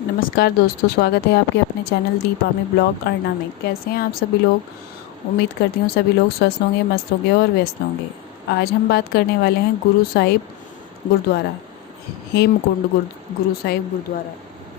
नमस्कार दोस्तों, स्वागत है आपके अपने चैनल दीप आमी ब्लॉग अरना में। कैसे हैं आप सभी लोग। उम्मीद करती हूँ सभी लोग स्वस्थ होंगे, मस्त होंगे और व्यस्त होंगे। आज हम बात करने वाले हैं गुरु साहिब गुरुद्वारा, हेमकुंड गुरु साहिब गुरुद्वारा।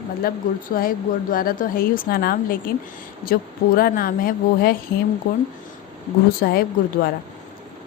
मतलब गुरु साहिब गुरुद्वारा तो है ही उसका नाम, लेकिन जो पूरा नाम है वो है हेमकुंड गुरु साहिब गुरुद्वारा।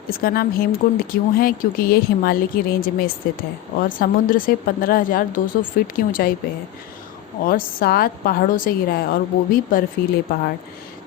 इसका नाम हेमकुंड क्यों है? क्योंकि ये हिमालय की रेंज में स्थित है और समुद्र से 15,200 फीट की ऊंचाई पे है और 7 पहाड़ों से घिरा है, और वो भी बर्फीले पहाड़।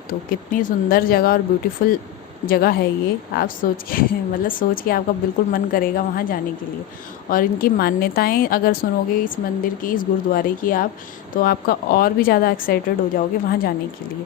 तो कितनी सुंदर जगह और ब्यूटीफुल जगह है ये। आप सोच के मतलब सोच के आपका बिल्कुल मन करेगा वहाँ जाने के लिए। और इनकी मान्यताएं अगर सुनोगे इस मंदिर की, इस गुरुद्वारे की आप, तो आपका और भी ज़्यादा एक्साइटेड हो जाओगे वहाँ जाने के लिए।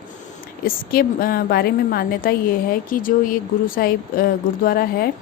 इसके बारे में मान्यता ये है कि जो ये गुरु साहिब गुरुद्वारा है,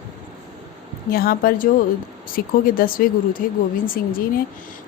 यहाँ पर जो सिखों के 10वें गुरु थे गोविंद सिंह जी ने,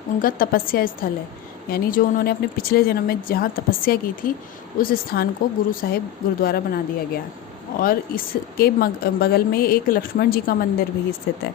उनका तपस्या स्थल है। यानी जो उन्होंने अपने पिछले जन्म में जहाँ तपस्या की थी, उस स्थान को गुरु साहिब गुरुद्वारा बना दिया गया। और इसके बगल में एक लक्ष्मण जी का मंदिर भी स्थित है।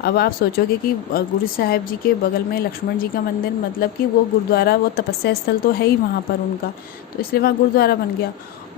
अब आप सोचोगे कि गुरु साहिब जी के बगल में लक्ष्मण जी का मंदिर, मतलब कि वो गुरुद्वारा, वो तपस्या स्थल तो है ही वहाँ पर उनका, तो इसलिए वहाँ गुरुद्वारा बन गया।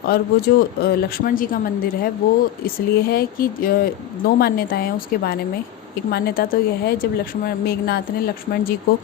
और वो जो लक्ष्मण जी का मंदिर है वो इसलिए है कि 2 मान्यताएं हैं उसके बारे में। एक मान्यता तो यह है, जब लक्ष्मण मेघनाथ ने लक्ष्मण जी को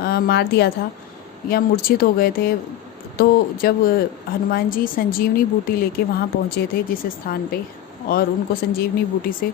मार दिया था या मूर्छित हो गए थे, तो जब हनुमान जी संजीवनी बूटी लेके वहाँ पहुँचे थे जिस स्थान पे, और उनको संजीवनी बूटी से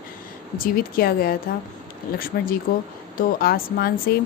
जीवित किया गया था लक्ष्मण जी को, तो आसमान से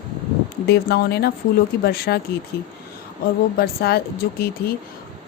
देवताओं ने ना फूलों की वर्षा की थी। और वो बरसात जो की थी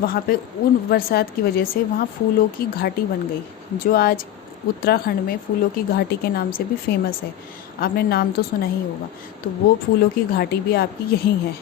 वहाँ पे, उन बरसात की वजह से वहाँ फूलों की घाटी बन गई, जो आज उत्तराखंड में फूलों की घाटी के नाम से भी फेमस है। आपने नाम तो सुना ही होगा। तो वो फूलों की घाटी भी आपकी यहीं है।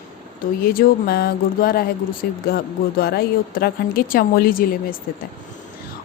तो ये जो गुरुद्वारा है, गुरु साहिब गुरुद्वारा, ये उत्तराखंड के चमोली ज़िले में स्थित है।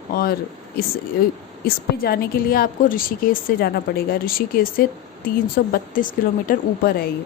और इस पे जाने के लिए आपको ऋषिकेश से जाना पड़ेगा। ऋषिकेश से 332 किलोमीटर ऊपर है ये,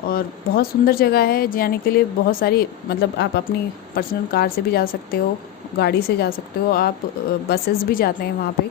और बहुत सुंदर जगह है जाने के लिए। बहुत सारी, मतलब आप अपनी पर्सनल कार से भी जा सकते हो, गाड़ी से जा सकते हो आप, बसेस भी जाते हैं वहाँ पे,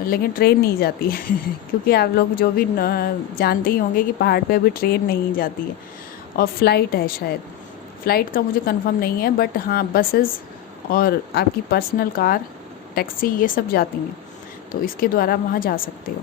लेकिन ट्रेन नहीं जाती है क्योंकि आप लोग जो भी जानते ही होंगे कि पहाड़ पे अभी ट्रेन नहीं जाती है, और फ्लाइट है शायद। फ़्लाइट का मुझे कंफर्म नहीं है, बट हाँ बसेस और आपकी पर्सनल कार, टैक्सी, ये सब जाती हैं, तो इसके द्वारा वहाँ जा सकते हो।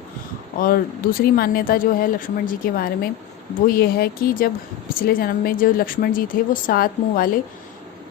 और दूसरी मान्यता जो है लक्ष्मण जी के बारे में, वो ये है कि जब पिछले जन्म में जो लक्ष्मण जी थे वो 7 मुँह वाले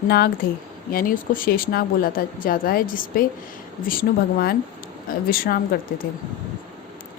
नाग थे, यानी उसको शेषनाग बोला जाता है, जिस पे विष्णु भगवान विश्राम करते थे।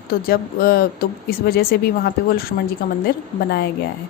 तो इस वजह से भी वहाँ पे वो लक्ष्मण जी का मंदिर बनाया गया है।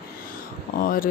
और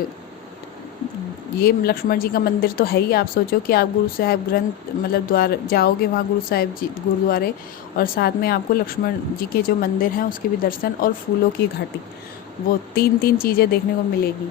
ये लक्ष्मण जी का मंदिर तो है ही। आप सोचो कि आप गुरु साहिब ग्रंथ मतलब द्वार जाओगे वहाँ गुरु साहिब जी गुरुद्वारे, और साथ में आपको लक्ष्मण जी के जो मंदिर हैं उसके भी दर्शन, और फूलों की घाटी, वो 3 चीज़ें देखने को मिलेगी।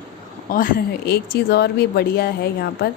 और एक चीज़ और भी बढ़िया है, यहाँ पर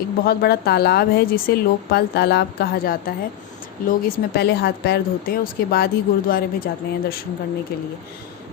एक बहुत बड़ा तालाब है जिसे लोकपाल तालाब कहा जाता है। लोग इसमें पहले हाथ पैर धोते हैं, उसके बाद ही गुरुद्वारे में जाते हैं दर्शन करने के लिए।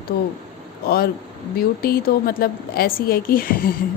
तो और ब्यूटी तो मतलब ऐसी है कि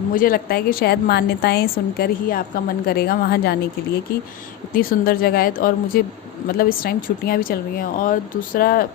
मुझे लगता है कि शायद मान्यताएं सुनकर ही आपका मन करेगा वहाँ जाने के लिए, कि इतनी सुंदर जगह है। और मुझे मतलब इस टाइम छुट्टियां भी चल रही हैं। और दूसरा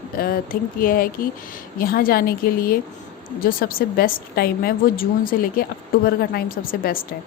थिंक ये है कि यहाँ जाने के लिए जो सबसे बेस्ट टाइम है वो जून से लेके अक्टूबर का टाइम सबसे बेस्ट है,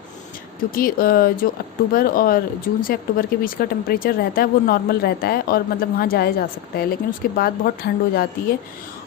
क्योंकि जो अक्टूबर और जून से अक्टूबर के बीच का टेम्परेचर रहता है वो नॉर्मल रहता है, और मतलब वहाँ जाया जा सकता है। लेकिन उसके बाद बहुत ठंड हो जाती है,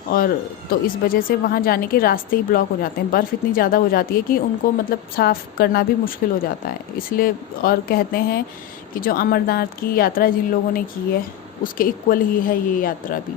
और तो इस वजह से वहाँ जाने के रास्ते ही ब्लॉक हो जाते हैं। बर्फ़ इतनी ज़्यादा हो जाती है कि उनको मतलब साफ़ करना भी मुश्किल हो जाता है, इसलिए। और कहते हैं कि जो अमरनाथ की यात्रा जिन लोगों ने की है उसके इक्वल ही है ये यात्रा भी,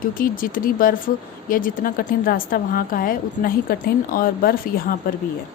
क्योंकि जितनी बर्फ़ या जितना कठिन रास्ता वहाँ का है, उतना ही कठिन और बर्फ़ यहाँ पर भी है।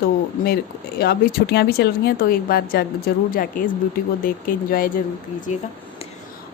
तो मेरे अभी छुट्टियाँ भी चल रही हैं, तो एक बार ज़रूर जाके इस ब्यूटी को देख के एंजॉय ज़रूर कीजिएगा।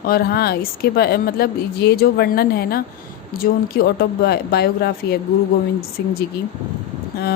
और हाँ, इसके मतलब ये जो वर्णन है ना, जो उनकी बायोग्राफी है गुरु गोविंद सिंह जी की,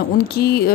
उनकी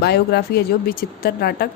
बायोग्राफी है जो विचित्र नाटक,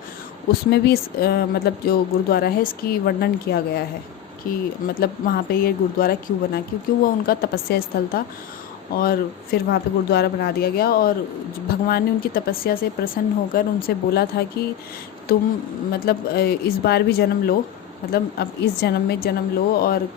उसमें भी मतलब जो गुरुद्वारा है इसकी वर्णन किया गया है कि मतलब वहाँ पे ये गुरुद्वारा क्यों बना, क्योंकि वो उनका तपस्या स्थल था, और फिर वहाँ पे गुरुद्वारा बना दिया गया। और भगवान ने उनकी तपस्या से प्रसन्न होकर उनसे बोला था कि तुम मतलब इस बार भी जन्म लो, मतलब अब इस जन्म में जन्म लो, और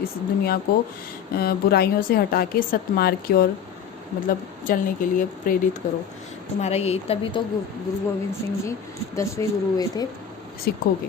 इस दुनिया को बुराइयों से हटा के सत्मार्ग की ओर मतलब चलने के लिए प्रेरित करो तुम्हारा यही। तभी तो गुरु गोविंद सिंह जी 10वें गुरु हुए थे सिखों के।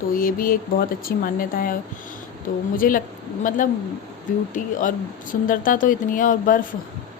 तो ये भी एक बहुत अच्छी मान्यता है। तो मुझे मतलब ब्यूटी और सुंदरता तो इतनी है, और बर्फ़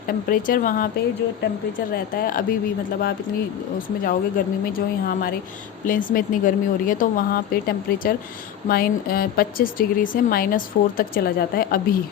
टेम्परेचर वहाँ पे जो टेम्परेचर रहता है अभी भी, मतलब आप इतनी उसमें जाओगे गर्मी में, जो यहाँ हमारे प्लेन्स में इतनी गर्मी हो रही है, तो वहाँ पे टेम्परेचर 25 डिग्री से -4 तक चला जाता है अभी।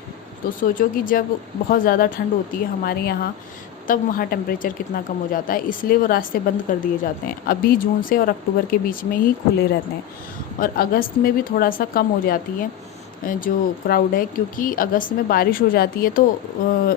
तो सोचो कि जब बहुत ज़्यादा ठंड होती है हमारे यहाँ, तब वहाँ टेम्परेचर कितना कम हो जाता है। इसलिए वो रास्ते बंद कर दिए जाते हैं। अभी जून से और अक्टूबर के बीच में ही खुले रहते हैं, और अगस्त में भी थोड़ा सा कम हो जाती है जो क्राउड है, क्योंकि अगस्त में बारिश हो जाती है। तो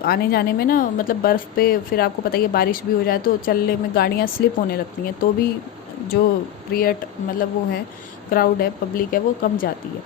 आने जाने में ना, मतलब बर्फ़ पे फिर आपको पता ही है, बारिश भी हो जाए तो चलने में गाड़ियाँ स्लिप होने लगती हैं, तो भी जो मतलब वो है क्राउड है, पब्लिक है, वो कम जाती है।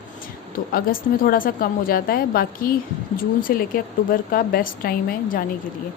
तो अगस्त में थोड़ा सा कम हो जाता है। बाकी जून से लेकर अक्टूबर का बेस्ट टाइम है जाने के लिए।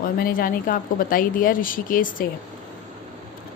और मैंने जाने का आपको बता ही दिया, ऋषिकेश से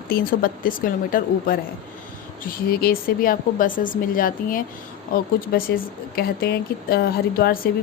332 किलोमीटर ऊपर है। ऋषिकेश से भी आपको बसेस मिल जाती हैं, और कुछ बसेस कहते हैं कि हरिद्वार से भी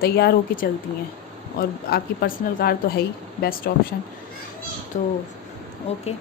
तैयार होके चलती हैं, और आपकी पर्सनल कार तो है ही बेस्ट ऑप्शन। तो ओके,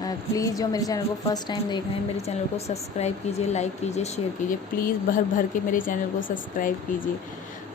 प्लीज़ जो मेरे चैनल को फर्स्ट टाइम देख रहे हैं, मेरे चैनल को सब्सक्राइब कीजिए, लाइक कीजिए, शेयर कीजिए। प्लीज़ भर भर के मेरे चैनल को सब्सक्राइब कीजिए।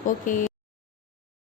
ओके।